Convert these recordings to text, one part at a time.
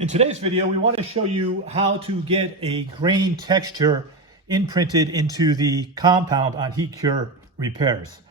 In today's video, we want to show you how to get a grain texture imprinted into the compound on heat cure repairs.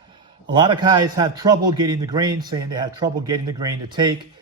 A lot of guys have trouble getting the grain, saying they have trouble getting the grain to take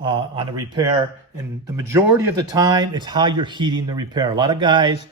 on a repair. And the majority of the time, it's how you're heating the repair. A lot of guys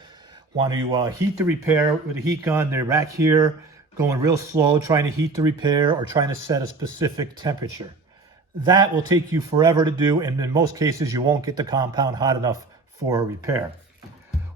want to heat the repair with a heat gun. They're back here going real slow, trying to heat the repair or trying to set a specific temperature. That will take you forever to do, and in most cases, you won't get the compound hot enough for a repair.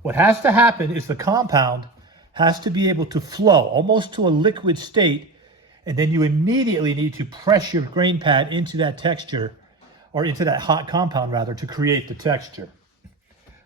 What has to happen is the compound has to be able to flow almost to a liquid state, and then you immediately need to press your grain pad into that texture, or into that hot compound rather, to create the texture.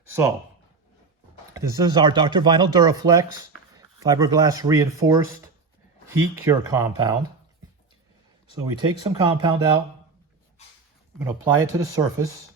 So, this is our Dr. Vinyl Duraflex fiberglass reinforced heat cure compound. So we take some compound out. I'm going to apply it to the surface.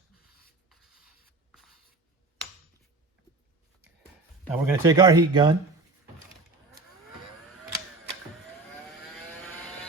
Now we're going to take our heat gun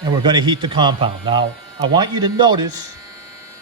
and we're going to heat the compound. Now, I want you to notice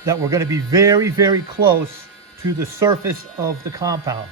that we're going to be very, very close to the surface of the compound.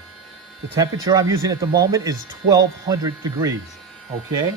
The temperature I'm using at the moment is 1200 degrees, okay?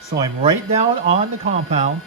So I'm right down on the compound.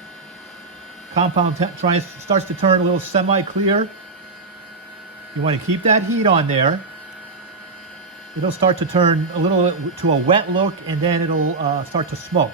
Compound starts to turn a little semi-clear. You want to keep that heat on there. It'll start to turn a little to a wet look, and then it'll start to smoke.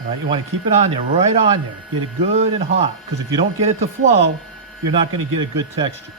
All right, you want to keep it on there, right on there. Get it good and hot, because if you don't get it to flow, you're not going to get a good texture.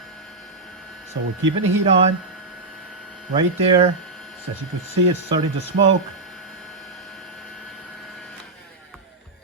So we're keeping the heat on, right there. So as you can see, it's starting to smoke.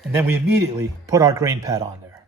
And then we immediately put our grain pad on there.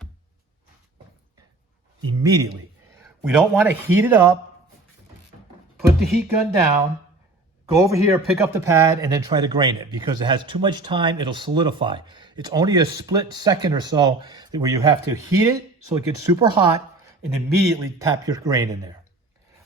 Immediately. We don't want to heat it up, put the heat gun down, go over here, pick up the pad, and then try to grain it, because it has too much time, it'll solidify. It's only a split second or so where you have to heat it so it gets super hot and immediately tap your grain in there.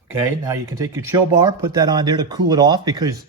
Okay, now you can take your chill bar, put that on there to cool it off, because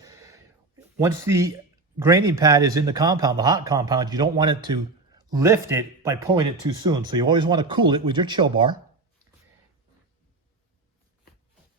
once the graining pad is in the compound, the hot compound, you don't want it to lift it by pulling it too soon. So you always want to cool it with your chill bar.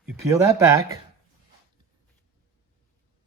You peel that back.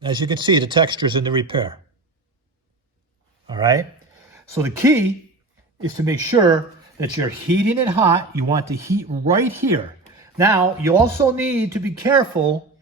As you can see, the texture's in the repair. All right. So the key is to make sure that you're heating it hot. You want the heat right here. Now, you also need to be careful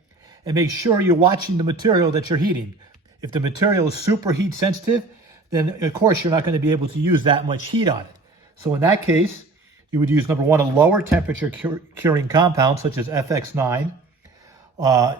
and make sure you're watching the material that you're heating. If the material is super heat sensitive, then of course you're not going to be able to use that much heat on it. So in that case, you would use, number one, a lower temperature curing compound such as FX9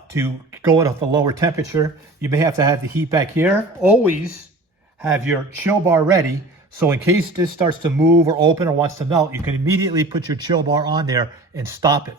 to go at a lower temperature. You may have to have the heat back here. Always have your chill bar ready, so in case this starts to move or open or wants to melt, you can immediately put your chill bar on there and stop it.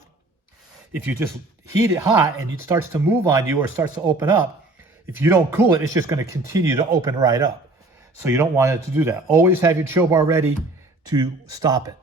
If you just heat it hot and it starts to move on you or starts to open up, if you don't cool it, it's just going to continue to open right up. So you don't want it to do that. Always have your chill bar ready to stop it.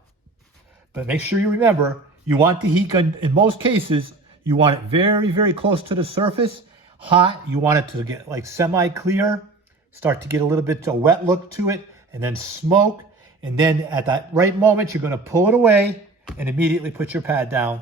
But make sure you remember, you want the heat gun, in most cases, you want it very, very close to the surface, hot. You want it to get like semi-clear, start to get a little bit of a wet look to it, and then smoke. And then at that right moment, you're going to pull it away and immediately put your pad down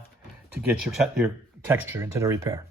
to get your texture into the repair.